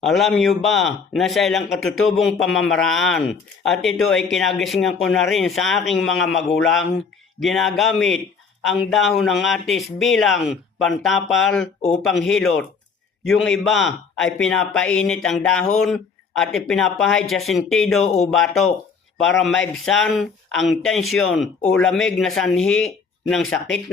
Alam niyo ba na sa ilang katutubong pamamaraan at ito ay kinagisingan ko na rin sa aking mga magulang, ginagamit ang dahon ng atis bilang pantapal upang hilot. Yung iba ay pinapainit ang dahon at ipinapahid sa sentido o batok para maibsan ang tensyon o lamig na sanhi ng sakit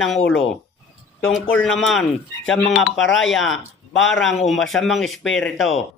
ng ulo. Tungkol naman sa mga paraya, barang o masamang espiritu.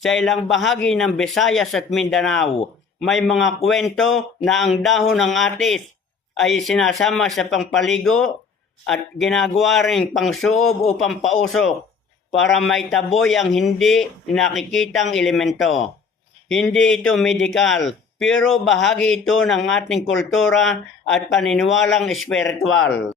Sa ilang bahagi ng Visayas at Mindanao, may mga kwento na ang dahon ng atis ay sinasama sa pangpaligo at ginagawa ring pangsuob o pampausok para maitaboy ang hindi nakikitang elemento. Hindi ito medikal, pero bahagi ito ng ating kultura at paniniwalang espiritual.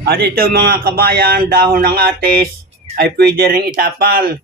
At ito mga kabayan, dahon ng atis ay pwede ring itapal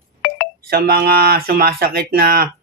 sa mga sumasakit na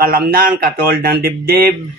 kalamnan, katulad ng dibdib,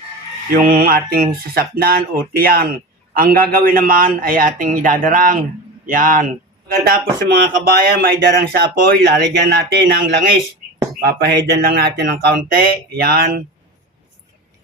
yung ating sasapnan o tiyan. Ang gagawin naman ay ating idadarang. Yan. Pagkatapos sa mga kabayan, may darang sa apoy, lalagyan natin ng langis. Papahidan lang natin ng kaunti. Yan.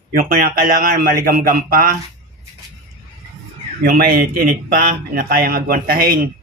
Yung kanyang kailangan, maligamgam pa. Yung mainit-init pa na kayang agwantahin.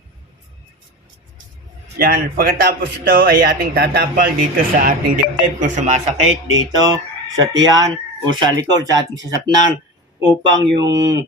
Yan, pagkatapos ito ay ating tatapal dito sa ating dibdib kung sumasakit, dito sa tiyan o sa likod sa ating sasapnan upang yung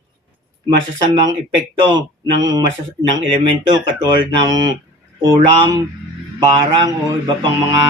masasamang epekto ng elemento katulad ng ulam, barang o iba pang mga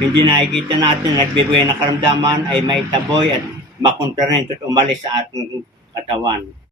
hindi nakikita natin nagbibigay ng karamdaman ay maitaboy at makontra rin at umalis sa ating katawan.